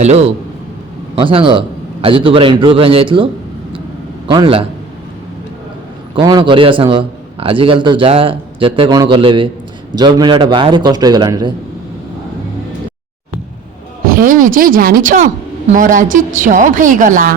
Hello हाँ सांग आज तू पर इंटरव्यू पे जाइलु कौन ला कौन करिया सांग आजिकल तो जा जते कौन कले भी जॉब मिलवाटा बाहर कष्ट हो गलानी रे। हे विजय जानिछ मोर आज जॉब हो गला।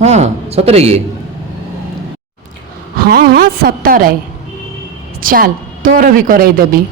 हाँ सतरे की हाँ हाँ सतरे चल तोर भी करई देबी।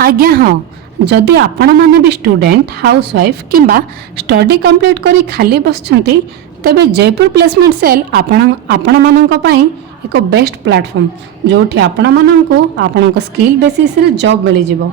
आज्ञा हाँ जदि आपण माने भी स्टूडेंट हाउसवाइफ किंबा स्टडी कंप्लीट करी खाली बसछंती तेबे जयपुर प्लेसमेंट सेल आपण मानक पई एक बेस्ट प्लेटफॉर्म जोठी आपण मानक आपणक स्किल बेसिस रे जॉब मिल जिवो।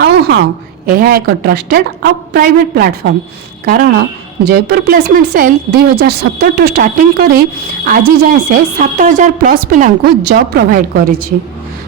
आउ हाँ यह एक ट्रस्टेड और प्राइवेट प्लेटफॉर्म कारण Jaipur placement cell 2017 to starting करी आज जाए से 7000 प्लस पिलांको जॉब प्रोवाइड करिछि।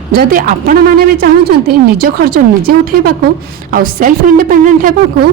जदि आपण माने भी चाहूचंती निज खर्च निजे उठेबाकू आ सेल्फ इंडिपेंडेंट हेबाकू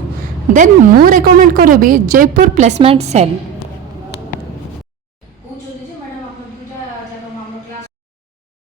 देन मु रेकमेंड करबी जयपुर प्लेसमेंट सेल।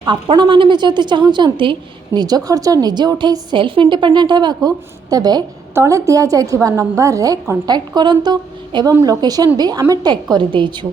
आपण माने भी जदि चाहूचंती निज खर्च निजे उठे सेल्फ इंडिपेंडेंट हेबाकू तेबे तले दिया जाइथिबा नंबर रे कांटेक्ट करंतु एवं लोकेशन भी आमे टैग कर देइछु।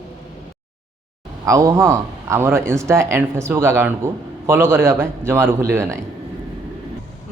आउ हाँ आमर इंस्टा एंड फेसबुक अकाउंट को फॉलो करने जमार भूलिए नहीं।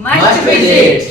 Must visit.